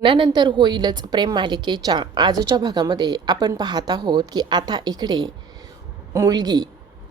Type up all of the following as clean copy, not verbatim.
लग्नानंतर होईलच प्रेम मालिकेच्या आजच्या भागामध्ये आपण पाहत आहोत की आता इकडे मुलगी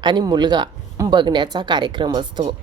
आणि मुलगा बघण्याचा कार्यक्रम असतो.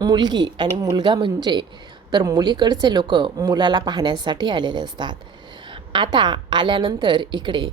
मुलगी आणि मुलगा म्हणजे तर मुलीकडचे लोक मुलाला पाहण्यासाठी आलेले असतात. आता आल्यानंतर इकडे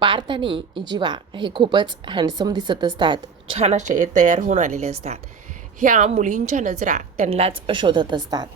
पार्थ आणि जीवा हे खूपच हँडसम दिसत असतात. छान असे तयार होऊन आलेले असतात. ह्या मुलींच्या नजरा त्यांनाच शोधत असतात.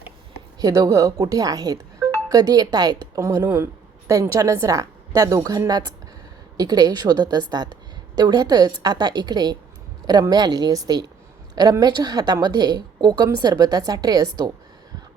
हे दोघं कुठे आहेत, कधी येत आहेत म्हणून त्यांच्या नजरा त्या दोघांनाच इकडे शोधत असतात. तेवढ्यातच आता इकडे रम्या आलेली असते. रम्याच्या हातामध्ये कोकम सरबताचा ट्रे असतो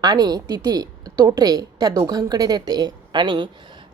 आणि तिथे तो ट्रे त्या दोघांकडे देते आणि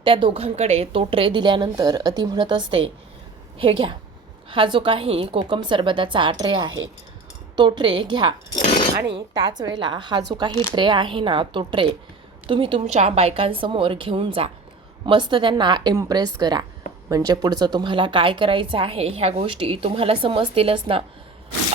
त्या दोघांकडे तो ट्रे दिल्यानंतर ती म्हणत असते, हे घ्या, हा जो काही कोकम सरबताचा ट्रे आहे तो ट्रे घ्या आणि त्याच वेळेला हा जो काही ट्रे आहे ना तो ट्रे तुम्ही तुमच्या बायकांसमोर घेऊन जा. मस्त त्यांना इम्प्रेस करा. म्हणजे पुढचं तुम्हाला काय करायचं आहे ह्या गोष्टी तुम्हाला समजतीलच ना.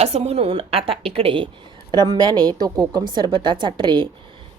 असं म्हणून आता इकडे रम्याने तो कोकम सरबताचा ट्रे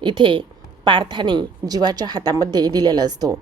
इथे पार्थाने जीवाच्या हातामध्ये दिलेला असतो.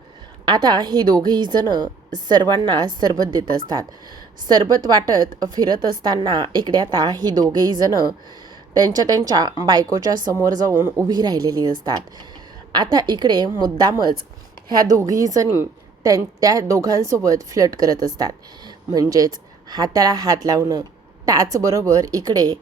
आता ही दोघेही जण सर्वांना सरबत देत असतात. सरबत वाटत फिरत असताना इकडे आता ही दोघेही जण त्यांच्या बायकोच्या समोर जाऊन उभी राहिलेली असतात. आता इकडे मुद्दामच ह्या दोघीही जणी त्या दोघांसोबत फ्लर्ट करत असतात. म्हणजेच हाताला हात लावणं, त्याचबरोबर इकडे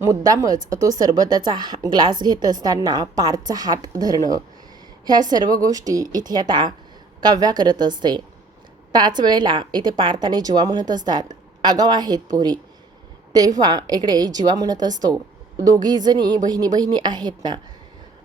मुद्दामच तो सरबताचा ग्लास घेत असताना पार्थचा हात धरणं, ह्या सर्व गोष्टी इथे आता काव्या करत असते. त्याच वेळेला इथे पार्थ आणि जीवा म्हणत असतात, आगाव आहेत पोरी. तेव्हा इकडे जीवा म्हणत असतो, दोघी जणी बहिणी बहिणी आहेत ना.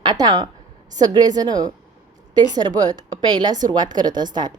आता सगळेजण ते सरबत प्यायला सुरुवात करत असतात.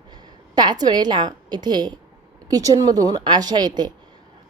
त्याच वेळेला इथे किचनमधून आशा येते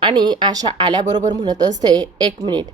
आणि आशा आल्याबरोबर म्हणत असते, 1 मिनिट,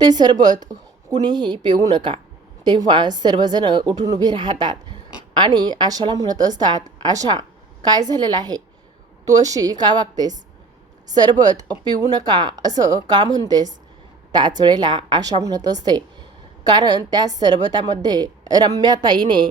ते सरबत कुणीही पिऊ नका. तेव्हा सर्वजण उठून उभी राहतात आणि आशाला म्हणत असतात, आशा, काय झालेलं आहे, तू अशी का वागतेस, सरबत पिऊ नका असं का म्हणतेस. त्याच वेळेला आशा म्हणत असते, कारण त्या सरबतामध्ये रम्याताईने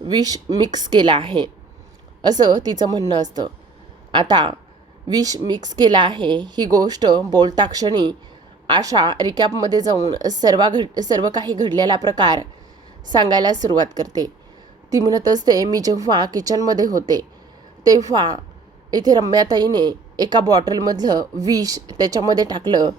विष मिक्स केलं आहे असं तिचं म्हणणं असतं. आता विष मिक्स केलं आहे ही गोष्ट बोलता क्षणी आशा रिकॅपमध्ये जाऊन सर्व काही घडलेला प्रकार सांगायला सुरुवात करते. ती म्हणत असते, मी जेव्हा किचनमध्ये होते तेव्हा इथे रम्याताईने एका बॉटलमधलं विष त्याच्यामध्ये टाकलं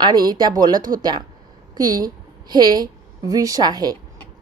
आणि त्या बोलत होत्या की हे विष आहे.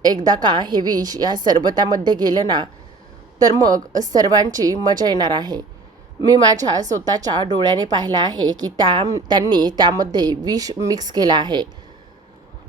एकदा का हे विष या सरबतामध्ये गेलं ना तर मग सर्वांची मजा येणार आहे. मी माझ्या स्वतःच्या डोळ्याने पाहिलं आहे की त्यांनी त्यामध्ये विष मिक्स केलं आहे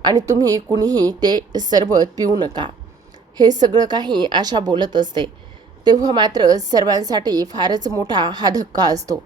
आणि तुम्ही कुणीही ते सरबत पिऊ नका. हे सगळं काही आशा बोलत असते. तेव्हा मात्र सर्वांसाठी फारच मोठा हा धक्का असतो.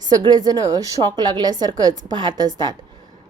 सगळेजण शॉक लागल्यासारखंच पाहत असतात.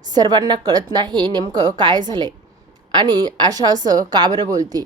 सर्वांना कळत नाही नेमकं काय झालंय आणि आशा असं का बरं बोलती.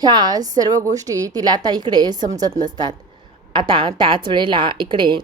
ह्या सर्व गोष्टी तिला आता इकडे समजत नसतात. आता त्याच वेळेला इकडे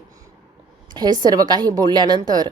हे सर्व काही बोलल्यानंतर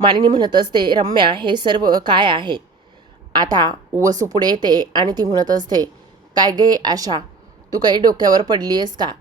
मानिनी म्हणत असते, रम्या, हे सर्व काय आहे. आता वसू पुढे येते आणि ती म्हणत असते, काय गे आशा, तू काही डोक्यावर पडली आहेस का.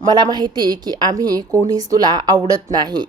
मला माहिती की आम्ही कोणीच तुला आवडत नाही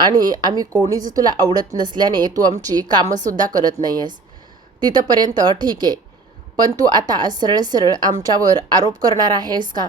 आणि आम्ही कोणीच तुला आवडत नसल्याने तू आमची कामंसुद्धा करत नाही आहेस. तिथंपर्यंत ठीक आहे, पण तू आता सरळ सरळ आमच्यावर आरोप करणार आहेस का.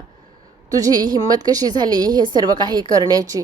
तुझी हिंमत कशी झाली हे सर्व काही करण्याची.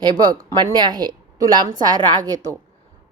हे बघ, मान्य आहे तुला आमचा राग येतो,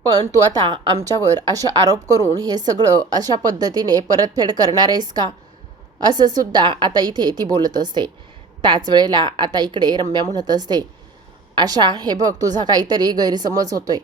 पण तू आता आमच्यावर असे आरोप करून हे सगळं अशा पद्धतीने परतफेड करणार आहेस का, असं सुद्धा आता इथे ती बोलत असते. त्याच वेळेला आता इकडे रम्या म्हणत असते, आशा, हे बघ, तुझा काहीतरी गैरसमज होतोय.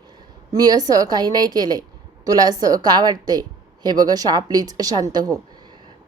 मी असं काही नाही केलंय. तुला असं का वाटतंय. हे बघ आशा, प्लीज शांत हो.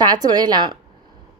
त्याच वेळेला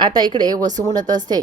आता इकडे वसू म्हणत असते,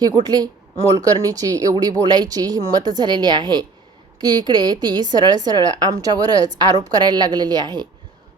ही कुठली मोलकरणीची एवढी बोलायची हिंमत झालेली आहे की इकडे ती सरळ सरळ आमच्यावरच आरोप करायला लागलेली आहे,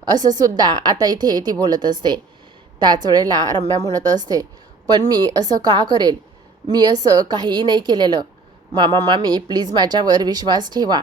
असं सुद्धा आता इथे ती बोलत असते. त्याच वेळेला रम्या म्हणत असते, पण मी असं का करेल, मी असं काहीही नाही केलेलं. मामा मामी, प्लीज माझ्यावर विश्वास ठेवा.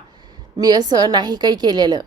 मी असं नाही काही केलेलं.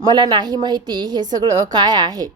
मला नाही माहिती हे सगळं काय आहे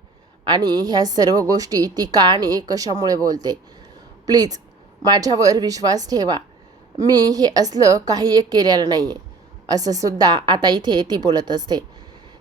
आणि ह्या सर्व गोष्टी ती का आणि कशामुळे बोलते. प्लीज माझ्यावर विश्वास ठेवा. मी हे असलं काही एक केलेलं नाही आहे असं सुद्धा आता इथे ती बोलत असते.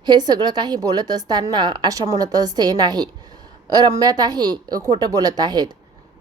हे सगळं काही बोलत असताना आशा म्हणत असते, नाही रम्याताई खोटं बोलत आहेत.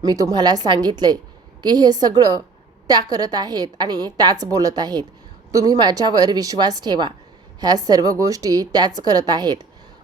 मी तुम्हाला सांगितले की हे सगळं त्या करत आहेत आणि त्याच बोलत आहेत. तुम्ही माझ्यावर विश्वास ठेवा. ह्या सर्व गोष्टी त्याच करत आहेत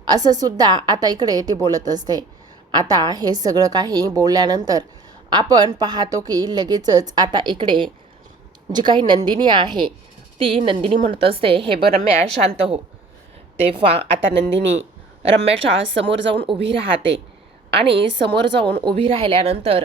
असं सुद्धा आता इकडे ती बोलत असते. आता हे सगळं काही बोलल्यानंतर आपण पाहतो की लगेचच आता इकडे जी काही नंदिनी आहे ती नंदिनी म्हणत असते, हे बरं रम्या शांत हो. तेव्हा आता नंदिनी रम्याच्या समोर जाऊन उभी राहते आणि समोर जाऊन उभी राहिल्यानंतर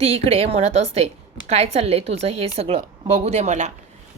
ती इकडे म्हणत असते, काय चाललंय तुझं हे सगळं, बघू दे मला.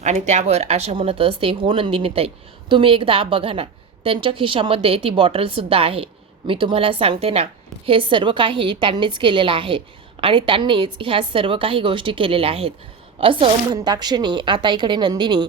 आणि त्यावर आशा म्हणत असते, हो नंदिनीताई तुम्ही एकदा बघा ना, त्यांच्या खिशामध्ये ती बॉटलसुद्धा आहे. मी तुम्हाला सांगते ना, हे सर्व काही त्यांनीच केलेलं आहे आणि त्यांनीच ह्या सर्व काही गोष्टी केलेल्या आहेत असं म्हणताक्षणी आता इकडे नंदिनी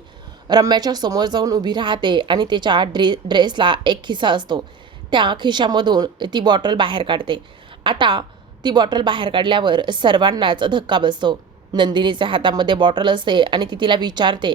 रम्याच्या समोर जाऊन उभी राहते आणि त्याच्या ड्रेसला एक खिसा असतो. त्या खिशामधून ती बॉटल बाहेर काढते. आता ती बॉटल बाहेर काढल्यावर सर्वांनाच धक्का बसतो. नंदिनीच्या हातामध्ये बॉटल असते आणि ती तिला विचारते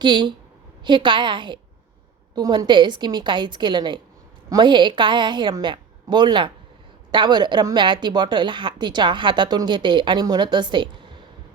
की हे काय आहे. तू म्हणतेस की मी काहीच केलं नाही, मग हे काय आहे रम्या, बोल ना. त्यावर रम्या ती बॉटल तिच्या हातातून घेते आणि म्हणत असते,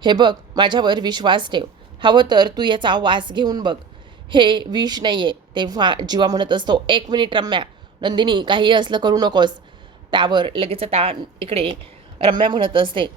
हे बघ माझ्यावर विश्वास ठेव, हवं तर तू याचा वास घेऊन बघ, हे विष नाही आहे. तेव्हा जीवा म्हणत असतो, एक मिनिट रम्या, नंदिनी काही असलं करू नकोस. त्यावर लगेच आता इकडे रम्या म्हणत असते,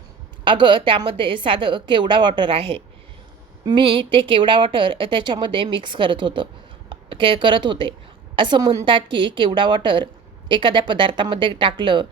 अगं त्यामध्ये साधं केवडा वॉटर आहे. मी ते केवडा वॉटर त्याच्यामध्ये मिक्स करत होते. असं म्हणतात की केवडा वॉटर एखाद्या पदार्थामध्ये टाकलं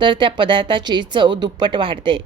तर त्या पदार्थाची चव दुप्पट वाढते.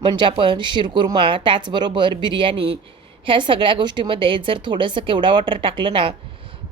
म्हणजे आपण शिरकुर्मा त्याचबरोबर बिर्याणी ह्या सगळ्या गोष्टीमध्ये जर थोडंसं केवडा वॉटर टाकलं ना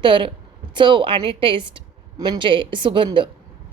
तर चव आणि टेस्ट म्हणजे सुगंध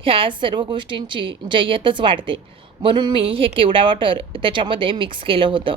ह्या सर्व गोष्टींची जय्यतच वाढते. म्हणून मी हे केवडा वॉटर त्याच्यामध्ये मिक्स केलं होतं,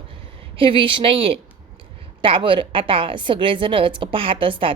हे विष नाही आहे. त्यावर आता सगळेजणच पाहत असतात.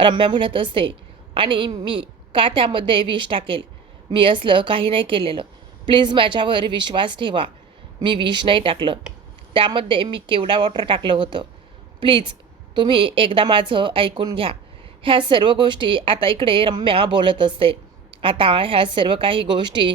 रम्या म्हणत असते, आणि मी का त्यामध्ये विष टाकेल, मी असलं काही नाही केलेलं. प्लीज माझ्यावर विश्वास ठेवा. मी विष नाही टाकलं, त्यामध्ये मी केवडा वॉटर टाकलं होतं. प्लीज तुम्ही एकदा माझं ऐकून घ्या. ह्या सर्व गोष्टी आता इकडे रम्या बोलत असते. आता ह्या सर्व काही गोष्टी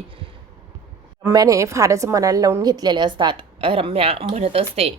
रम्याने फारच मनाला लावून घेतलेल्या असतात. रम्या म्हणत असते,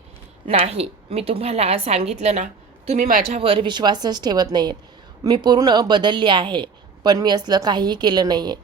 नाही मी तुम्हाला सांगितलं ना, तुम्ही माझ्यावर विश्वासच ठेवत नाही आहेत. मी पूर्ण बदलली आहे, पण मी असलं काहीही केलं नाही आहे.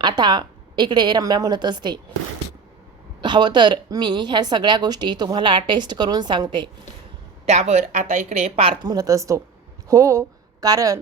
आता इकडे रम्या म्हणत असते, हवं तर मी ह्या सगळ्या गोष्टी तुम्हाला टेस्ट करून सांगते. त्यावर आता इकडे पार्थ म्हणत असतो, हो, कारण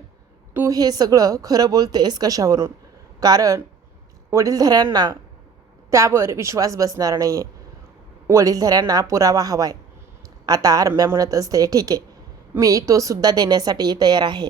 तू हे सगळं खरं बोलतेस कशावरून, कारण वडीलधाऱ्यांना त्यावर विश्वास बसणार नाही आहे. वडीलधाऱ्यांना पुरावा हवा आहे. आता रम्या म्हणत असते, ठीक आहे, मी तो सुद्धा देण्यासाठी तयार आहे.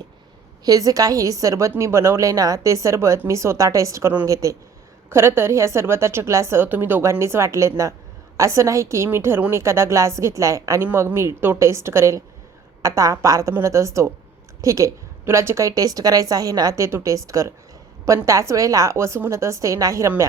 हे जे काही सरबत मी बनवलं आहे ना, ते सरबत मी स्वतः टेस्ट करून घेते. खरं तर ह्या सरबताचे ग्लास तुम्ही दोघांनीच वाटलेत ना, असं नाही की मी ठरवून एखादा ग्लास घेतला आहे आणि मग मी तो टेस्ट करेल. आता पार्थ म्हणत असतो, ठीक आहे, तुला जे काही टेस्ट करायचं आहे ना ते तू टेस्ट कर. पण त्याच वेळेला वसू म्हणत असते, नाही रम्या,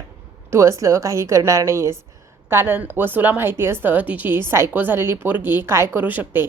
तू असलं काही करणार नाही आहेस. कारण वसूला माहिती असतं तिची सायको झालेली पोरगी काय करू शकते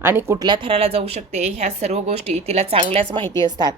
आणि कुठल्या थराला जाऊ शकते. ह्या सर्व गोष्टी तिला चांगल्याच माहिती असतात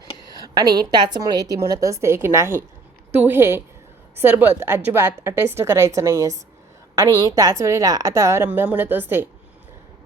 आणि त्याचमुळे ती म्हणत असते की नाही, तू हे सरबत अजिबात टेस्ट करायचं नाही आहेस. आणि त्याच वेळेला आता रम्या म्हणत असते,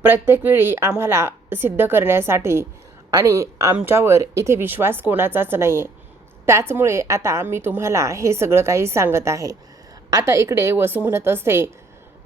प्रत्येक वेळी आम्हाला सिद्ध करण्यासाठी आणि आमच्यावर इथे विश्वास कोणाचाच नाही आहे, त्याचमुळे आता मी तुम्हाला हे सगळं काही सांगत आहे. आता इकडे वसू म्हणत असते,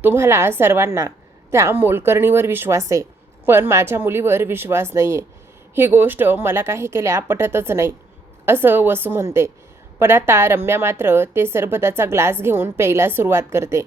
तुम्हाला सर्वांना त्या मोलकर्णीवर विश्वास आहे, पण माझ्या मुलीवर विश्वास नाही आहे. ही गोष्ट मला काही केल्या पटतच नाही असं वसू म्हणते. पण आता रम्या मात्र ते सरबताचा ग्लास घेऊन प्यायला सुरुवात करते.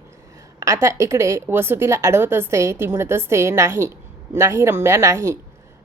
आता इकडे वसू तिला अडवत असते. ती म्हणत असते, नाही नाही रम्या, नाही,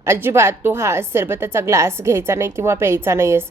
अजिबात तू हा सरबताचा ग्लास घ्यायचा नाही किंवा प्यायचा नाही आहेस.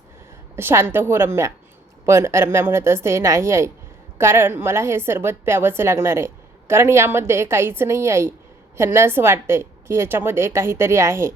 शांत हो रम्या. पण रम्या म्हणत असते, नाही आई, कारण मला हे सरबत प्यावंच लागणार आहे, कारण यामध्ये काहीच नाही आई. ह्यांना असं वाटतंय की ह्याच्यामध्ये काहीतरी आहे,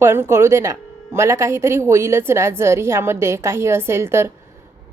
पण कळू दे ना, मला काहीतरी होईलच ना जर ह्यामध्ये काही असेल तर,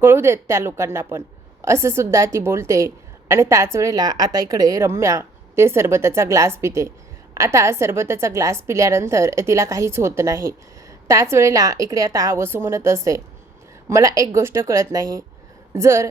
कळू देत त्या लोकांना पण. असं सुद्धा ती बोलते. आणि त्याच वेळेला आता इकडे रम्या ते सरबताचा ग्लास पिते. आता सरबताचा ग्लास पिल्यानंतर तिला काहीच होत नाही. त्याच वेळेला इकडे आता वसू म्हणत असते, मला एक गोष्ट कळत नाही, जर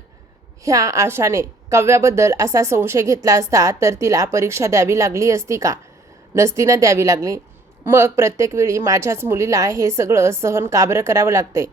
ह्या आशाने काव्याबद्दल असा संशय घेतला असता तर तिला परीक्षा द्यावी लागली असती का? नसती ना द्यावी लागली. मग प्रत्येक वेळी माझ्याच मुलीला हे सगळं सहन का बरं करावं लागते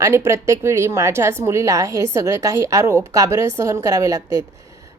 आणि प्रत्येक वेळी माझ्याच मुलीला हे सगळे काही आरोप का बरं सहन करावे लागतात,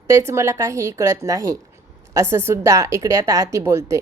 तेच मला काही कळत नाही. असं सुद्धा इकडे आता ती बोलते.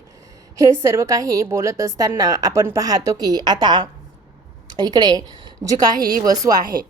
हे सर्व काही बोलत असताना आपण पाहतो की आता इकडे जी काही वसू आहे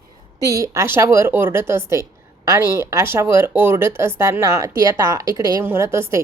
ती आशावर ओरडत असते. आणि आशावर ओरडत असताना ती आता इकडे म्हणत असते,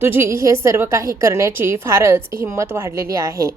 तुझी हे सर्व काही करण्याची फारच हिंमत वाढलेली आहे.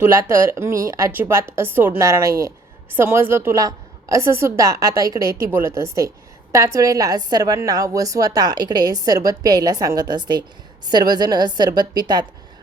तुला तर मी अजिबात सोडणार नाहीये, समजलं तुला? असं सुद्धा आता इकडे ती बोलत असते. त्याच वेळेला सर्वांना वसू आता इकडे सरबत प्यायला सांगत असते. सर्वजण सरबत पितात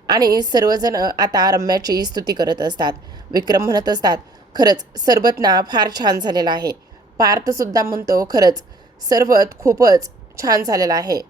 आणि सर्वजण आता रम्याची स्तुती करत असतात. विक्रम म्हणत असतात, खरंच सरबत ना फार छान झालेला आहे. पार्थ सुद्धा म्हणतो, खरंच सरबत खूपच छान झालेलं आहे.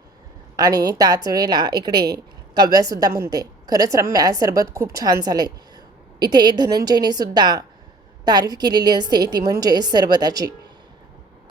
आणि त्याच वेळेला इकडे काव्यासुद्धा म्हणते, खरंच रम्या सरबत खूप छान झाले. इथे धनंजयने सुद्धा तारीफ केलेली असते, ती म्हणजे सरबताची.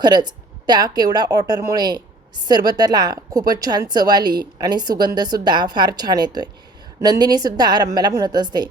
खरंच त्या केवढा ऑर्डरमुळे सरबताला खूपच छान चव आली आणि सुगंधसुद्धा फार छान येतोय. नंदिनीसुद्धा रम्याला म्हणत असते,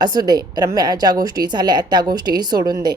असू दे रम्या, ज्या गोष्टी झाल्या त्या गोष्टी सोडून दे.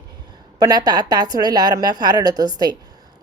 पण आता त्याच वेळेला रम्या फार रडत असते.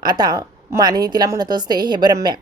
आता मानिनी तिला म्हणत असते, हे बरं रम्या,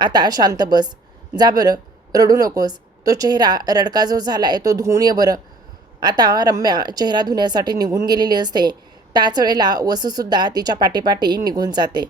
आता शांत बस, जा बरं, रडू नकोस. तो चेहरा रडका जो झाला आहे तो धुवून ये बरं. आता रम्या चेहरा धुण्यासाठी निघून गेलेली असते. त्याच वेळेला वसूसुद्धा तिच्या पाठीपाठी निघून जाते.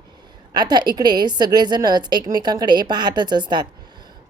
आता इकडे सगळेजणच एकमेकांकडे पाहतच असतात.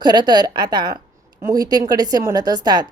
खरं तर आता मोहितेंकडेचे म्हणत असतात,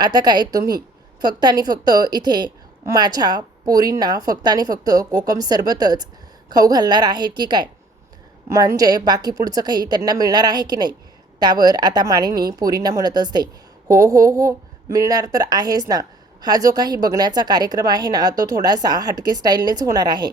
आता काय तुम्ही फक्त आणि फक्त इथे माझ्या पोरींना फक्त आणि फक्त कोकम सरबतच खाऊ घालणार आहेत की काय? म्हणजे बाकी पुढचं काही त्यांना मिळणार आहे की नाही? त्यावर आता मानिनी पोरींना म्हणत असते, हो हो हो, मिळणार तर आहेच ना. हा जो काही बघण्याचा कार्यक्रम आहे ना तो थोडासा हटके स्टाईलनेच होणार आहे.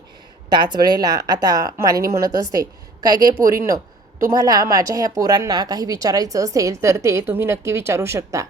त्याच वेळेला आता मानिनी म्हणत असते, काय गे पोरींनो, तुम्हाला माझ्या ह्या पोरांना काही विचारायचं असेल तर ते तुम्ही नक्की विचारू शकता.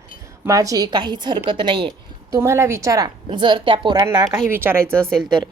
माझी काहीच हरकत नाही आहे. तुम्हाला विचारा जर त्या पोरांना काही विचारायचं असेल तर.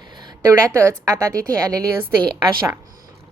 तेवढ्यातच आता तिथे आलेली असते आशा.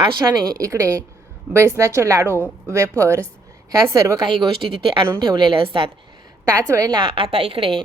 आशाने इकडे बेसनाचे लाडू, वेफर्स ह्या सर्व काही गोष्टी तिथे आणून ठेवलेल्या असतात. त्याच वेळेला आता इकडे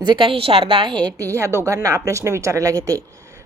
जे काही शारदा आहे ती ह्या दोघांना प्रश्न विचारायला घेते.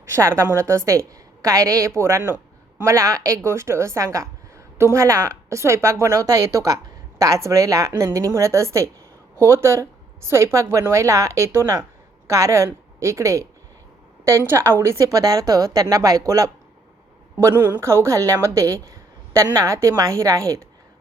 शारदा म्हणत असते, काय रे पोरांनो, मला एक गोष्ट सांगा, तुम्हाला स्वयंपाक बनवता येतो का? त्याच वेळेला नंदिनी म्हणत असते, हो तर स्वयंपाक बनवायला येतो ना, कारण इकडे त्यांच्या आवडीचे पदार्थ त्यांना बायकोला बनवून खाऊ घालण्यामध्ये त्यांना ते माहीर आहेत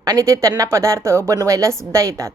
आणि ते त्यांना पदार्थ बनवायला सुद्धा येतात.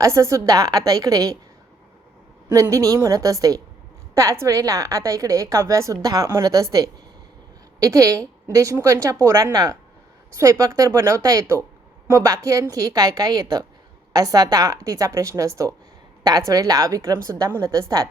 असं सुद्धा आता इकडे नंदिनी म्हणत असते. त्याच वेळेला आता इकडे काव्यासुद्धा म्हणत असते, इथे देशमुखांच्या पोरांना स्वयंपाक तर बनवता येतो, मग बाकी आणखी काय काय येतं, असा आता तिचा प्रश्न असतो. त्याच वेळेला विक्रमसुद्धा म्हणत असतात,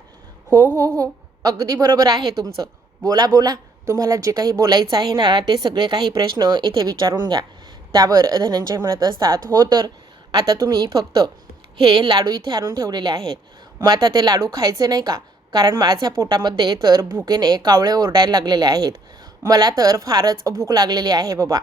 हो हो हो, अगदी बरोबर आहे तुमचं, बोला बोला, तुम्हाला जे काही बोलायचं आहे ना ते सगळे काही प्रश्न इथे विचारून घ्या. त्यावर धनंजय म्हणत असतात, हो तर आता तुम्ही फक्त हे लाडू इथे आणून ठेवलेले आहेत, मग आता ते लाडू खायचे नाही का? कारण माझ्या पोटामध्ये तर भुकेने कावळे ओरडायला लागलेले आहेत. मला तर फारच भूक लागलेली आहे बाबा,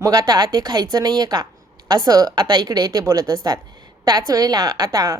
मग आता ते खायचं नाही आहे का? असं आता इकडे ते बोलत असतात. त्याच वेळेला आता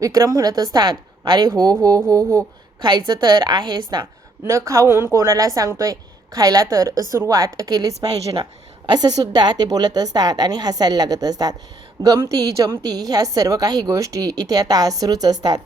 विक्रम म्हणत असतात, अरे हो हो हो हो, खायचं तर आहेच ना, न खाऊन कोणाला सांगतोय, खायला तर सुरुवात केलीच पाहिजे ना. असं सुद्धा ते बोलत असतात आणि हसायला लागत असतात. गमती जमती ह्या सर्व काही गोष्टी इथे आता सुरूच असतात.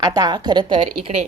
आता खरं तर इकडे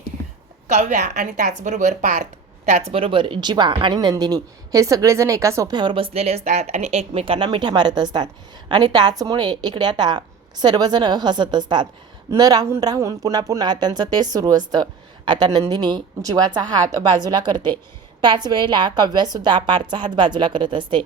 काव्या आणि त्याचबरोबर पार्थ, त्याचबरोबर जीवा आणि नंदिनी हे सगळेजण एका सोफ्यावर बसलेले असतात आणि एकमेकांना मिठ्या मारत असतात. आणि त्याचमुळे इकडे आता सर्वजण हसत असतात. न राहून राहून पुन्हा पुन्हा त्यांचं तेच सुरू असतं. आता नंदिनी जीवाचा हात बाजूला करते. त्याच वेळेला काव्यासुद्धा पार्थचा हात बाजूला करत असते.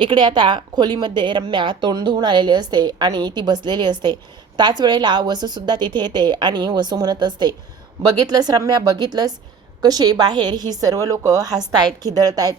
इकडे आता खोलीमध्ये रम्या तोंड धुवून आलेली असते आणि ती बसलेली असते. त्याच वेळेला वसूसुद्धा तिथे येते आणि वसू म्हणत असते, बघितलंस रम्या, बघितलंस कशी बाहेर ही सर्व लोक हसतायत, खिदळतायत.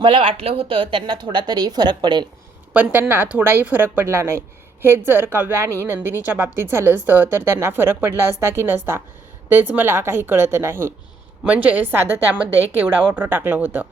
मला वाटलं होतं त्यांना थोडा तरी फरक पडेल, पण त्यांना थोडाही फरक पडला नाही. हेच जर काव्या आणि नंदिनीच्या बाबतीत झालं असतं तर त्यांना फरक पडला असता की नसता तेच मला काही कळत नाही. म्हणजे साधं त्यामध्ये केवढा वॉटर टाकलं होतं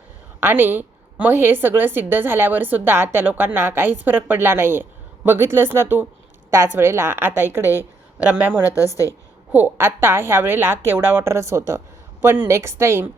आणि मग हे सगळं सिद्ध झाल्यावर सुद्धा त्या लोकांना काहीच फरक पडला नाही आहे. बघितलंस ना तू. त्याच वेळेला आता इकडे रम्या म्हणत असते, हो आत्ता ह्या वेळेला केवढा वॉटरच होतं, पण नेक्स्ट टाईम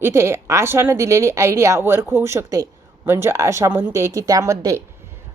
इथे आशानं दिलेली आयडिया वर्क होऊ शकते. म्हणजे आशा म्हणते की त्यामध्ये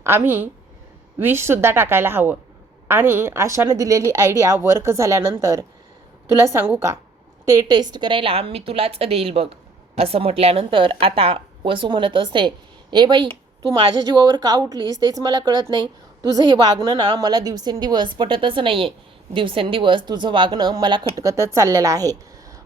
आम्ही विषसुद्धा टाकायला हवं आणि आशानं दिलेली आयडिया वर्क झाल्यानंतर तुला सांगू का, ते टेस्ट करायला मी तुलाच देईल बघ. असं म्हटल्यानंतर आता वसू म्हणत असते, ए बाई तू माझ्या जीवावर का उठलीस तेच मला कळत नाही. तुझं हे वागणं ना मला दिवसेंदिवस पटतच नाही आहे. दिवसेंदिवस तुझं वागणं मला खटकतच चाललेलं आहे.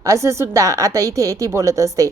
असं सुद्धा आता इथे ती बोलत असते.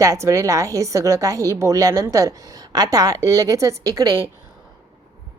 त्याच वेळेला हे सगळं काही बोलल्यानंतर आता लगेचच इकडे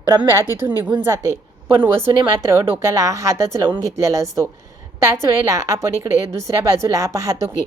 रम्या तिथून निघून जाते, पण वसूने मात्र डोक्याला हातच लावून घेतलेला असतो. त्याच वेळेला आपण इकडे दुसऱ्या बाजूला पाहतो की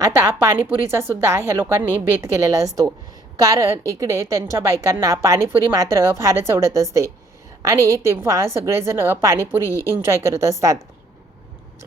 आता पाणीपुरीचा सुद्धा ह्या लोकांनी बेत केलेला असतो. कारण इकडे त्यांच्या बायकांना पाणीपुरी मात्र फारच आवडत असते आणि तेव्हा सगळेजण पाणीपुरी एन्जॉय करत असतात.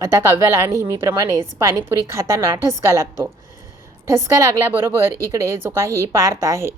आता काव्याला नेहमीप्रमाणेच पाणीपुरी खाताना ठसका लागतो. ठसका लागल्याबरोबर इकडे जो काही पार्थ आहे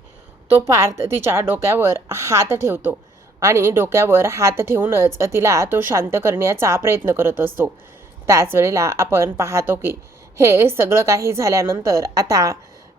तो पार्थ तिच्या डोक्यावर हात ठेवतो आणि डोक्यावर हात ठेवूनच तिला तो शांत करण्याचा प्रयत्न करत असतो. त्याच वेळेला आपण पाहतो की हे सगळं काही झाल्यानंतर आता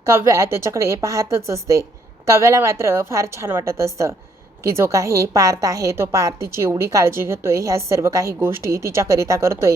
काव्या त्याच्याकडे पाहतच असते. काव्याला मात्र फार छान वाटत असतं की जो काही पार्थ आहे तो पार्थ तिची एवढी काळजी घेतोय, ह्या सर्व काही गोष्टी तिच्याकरिता करतोय,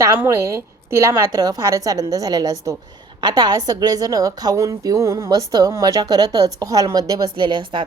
त्यामुळे तिला मात्र फारच आनंद झालेला असतो. आता सगळेजण खाऊन पिऊन मस्त मजा करतच हॉलमध्ये बसलेले असतात.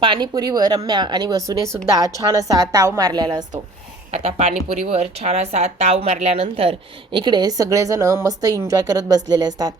पाणीपुरीवर रम्या आणि वसूने सुद्धा छान असा ताव मारलेला असतो. आता पाणीपुरीवर छान असा ताव मारल्यानंतर इकडे सगळेजण मस्त एन्जॉय करत बसलेले असतात.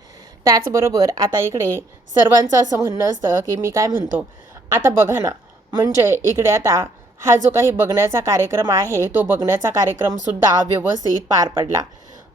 त्याचबरोबर आता इकडे सर्वांचं असं म्हणणं असतं की मी काय म्हणतो, आता बघा ना, म्हणजे इकडे आता हा जो काही बघण्याचा कार्यक्रम आहे तो बघण्याचा कार्यक्रमसुद्धा व्यवस्थित पार पडला.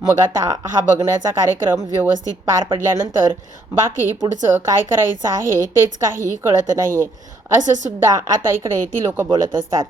मग आता हा बघण्याचा कार्यक्रम व्यवस्थित पार पडल्यानंतर बाकी पुढचं काय करायचं आहे तेच काही कळत नाही आहे, असं सुद्धा आता इकडे ती लोक बोलत असतात.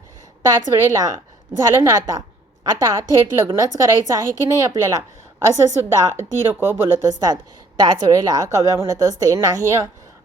त्याच वेळेला झालं ना आता आता थेट लग्नच करायचं आहे की नाही आपल्याला, असं सुद्धा ती लोक बोलत असतात. त्याच वेळेला काव्या म्हणत असते, नाही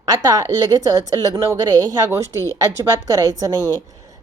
आता लगेचच लग्न वगैरे ह्या गोष्टी अजिबात करायचं नाही आहे,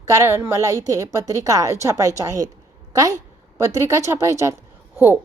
कारण मला इथे पत्रिका छापायच्या आहेत. काय पत्रिका छापायच्यात? हो,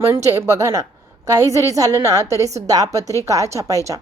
म्हणजे बघा ना, काही जरी झालं ना तरीसुद्धा पत्रिका छापायच्या.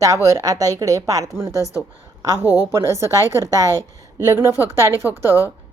त्यावर आता इकडे पार्थ म्हणत असतो, अहो पण असं काय करताय, लग्न फक्त आणि फक्त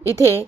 इथे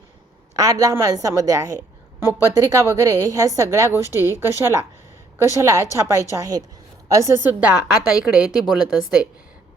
8-10 माणसामध्ये आहे, मग पत्रिका वगैरे ह्या सगळ्या गोष्टी कशाला कशाला छापायच्या आहेत, असं सुद्धा आता इकडे ती बोलत असते.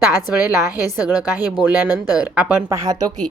त्याच वेळेला हे सगळं काही बोलल्यानंतर आपण पाहतो की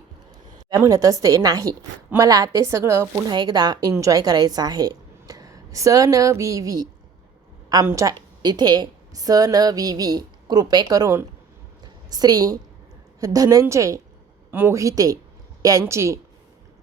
म्हणत असते, नाही मला ते सगळं पुन्हा एकदा एन्जॉय करायचं आहे. सन वी आमच्या इथे सन वी कृपे करून श्री धनंजय मोहिते यांची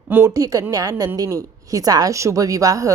मोठी कन्या नंदिनी हिचा शुभविवाह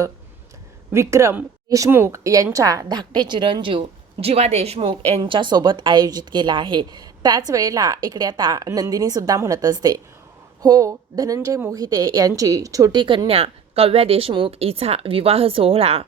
विक्रम देशमुख यांच्या धाकटे चिरंजीव जीवा देशमुख यांच्यासोबत आयोजित केला आहे. त्याच वेळेला इकडे आता नंदिनीसुद्धा म्हणत असते, हो धनंजय मोहिते यांची छोटी कन्या काव्या देशमुख हिचा विवाह सोहळा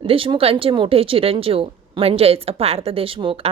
देशमुखांचे मोठे चिरंजीव म्हणजेच पार्थ देशमुख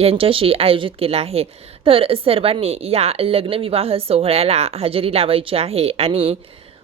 यांच्याशी आयोजित केला आहे. तर सर्वांनी या लग्नविवाह सोहळ्याला हजेरी लावायची आहे आणि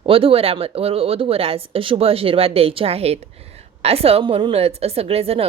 वधूवरास शुभ आशीर्वाद द्यायचे आहेत. असं म्हणूनच सगळेजण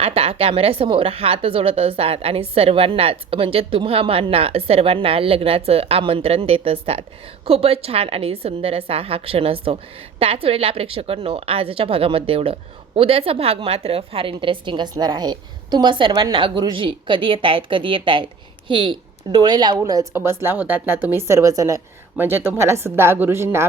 आता कॅमेऱ्यासमोर हात जोडत असतात आणि सर्वांनाच म्हणजे तुम्हा सर्वांना लग्नाचं आमंत्रण देत असतात. खूपच छान आणि सुंदर असा हा क्षण असतो. त्याच वेळेला प्रेक्षकांनो, आजच्या भागामध्ये एवढं. उद्याचा भाग मात्र फार इंटरेस्टिंग असणार आहे. तुम्हा सर्वांना गुरुजी कधी येत आहेत ही डोळे लावूनच बसला होतात ना तुम्ही सर्वजण, म्हणजे तुम्हाला सुद्धा गुरुजींना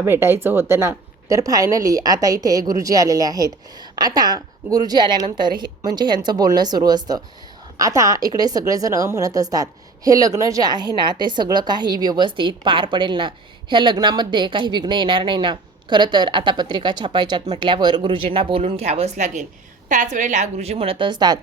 भेटायचं होतं ना. तर फायनली आता इथे गुरुजी आलेले आहेत. आता गुरुजी आल्यानंतर म्हणजे ह्यांचं बोलणं सुरू असतं. आता इकडे सगळेजण म्हणत असतात, हे लग्न जे आहे ना ते सगळं काही व्यवस्थित पार पडेल ना, ह्या लग्नामध्ये काही विघ्न येणार नाही ना. खरं तर आता पत्रिका छापायच्यात म्हटल्यावर गुरुजींना बोलून घ्यावंच लागेल. त्याच वेळेला गुरुजी म्हणत असतात,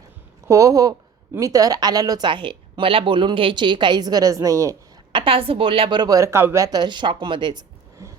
हो मी तर आलेलोच आहे, मला बोलून घ्यायची काहीच गरज नाही आहे. आता असं बोलल्याबरोबर काव्या तर शॉकमध्येच.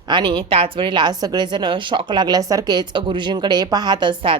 आणि त्याच वेळेला सगळेजण शॉक लागल्यासारखेच गुरुजींकडे पाहत असतात.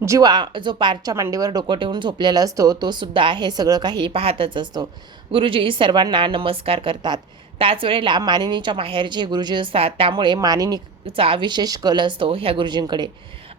जीवा जो पारच्या मांडीवर डोकं ठेवून झोपलेला असतो तो सुद्धा हे सगळं काही पाहतच असतो. गुरुजी सर्वांना नमस्कार करतात. त्याच वेळेला मानिनीच्या माहेरचे गुरुजी असतात, त्यामुळे मानिनीचा विशेष कल असतो ह्या गुरुजींकडे.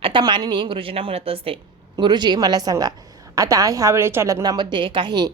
आता मानिनी गुरुजींना म्हणत असते, गुरुजी मला सांगा, आता ह्या वेळेच्या लग्नामध्ये काही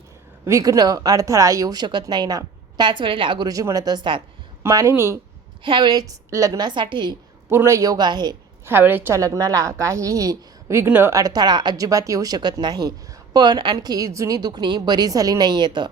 विघ्न अडथळा येऊ शकत नाही ना? त्याच वेळेला गुरुजी म्हणत असतात, मानिनी ह्यावेळेस लग्नासाठी पूर्ण योग आहे. ह्यावेळेच्या लग्नाला काहीही विघ्न अडथळा अजिबात येऊ शकत नाही. पण आणखी जुनी दुखणी बरी झाली नाही येतं,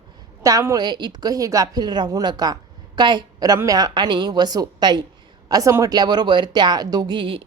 त्यामुळे इतकंही गाफील राहू नका. काय रम्या आणि वसू ताई असं म्हटल्याबरोबर त्या दोघी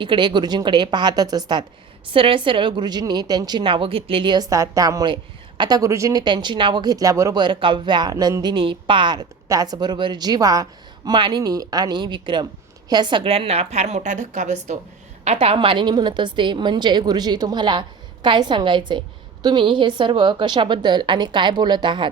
इकडे गुरुजींकडे पाहतच असतात. सरळ सरळ गुरुजींनी त्यांची नावं घेतलेली असतात, त्यामुळे आता गुरुजींनी त्यांची नावं घेतल्याबरोबर काव्या, नंदिनी, पार्थ, त्याचबरोबर जीवा, मानिनी आणि विक्रम ह्या सगळ्यांना फार मोठा धक्का बसतो. आता मानिनी म्हणत असते, म्हणजे गुरुजी तुम्हाला काय सांगायचे, तुम्ही हे सर्व कशाबद्दल आणि काय बोलत आहात?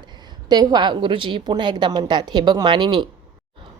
तेव्हा गुरुजी पुन्हा एकदा म्हणतात, हे बघ मानिनी,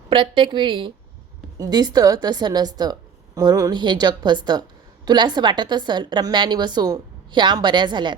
प्रत्येक वेळी दिसतं तसं नसतं, म्हणून हे जग फसतं. तुला असं वाटत असेल रम्या आणि वसू ह्या बऱ्या झाल्यात,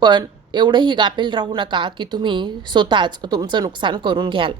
पण एवढंही गाफील राहू नका की तुम्ही स्वतःच तुमचं नुकसान करून घ्याल.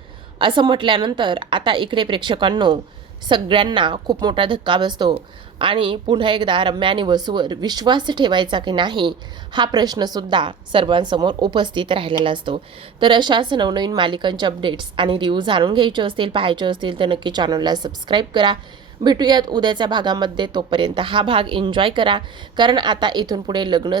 असं म्हटल्यानंतर आता इकडे प्रेक्षकांनो सगळ्यांना खूप मोठा धक्का बसतो आणि पुन्हा एकदा रम्या आणि वसूवर विश्वास ठेवायचा की नाही हा प्रश्नसुद्धा सर्वांसमोर उपस्थित राहिलेला असतो. तर अशाच नवनवीन मालिकांचे अपडेट्स आणि रिव्ह्यू जाणून घ्यायचे असतील, पाहायचे असतील तर नक्की चॅनलला सबस्क्राईब करा. भेटूयात उद्याच्या भागामध्ये. तोपर्यंत हा भाग एन्जॉय करा, कारण आता इथून पुढे लग्न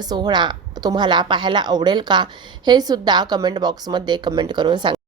सोहळा तुम्हाला पाहायला आवडेल का हे सुद्धा कमेंट बॉक्समध्ये कमेंट करून सांगा.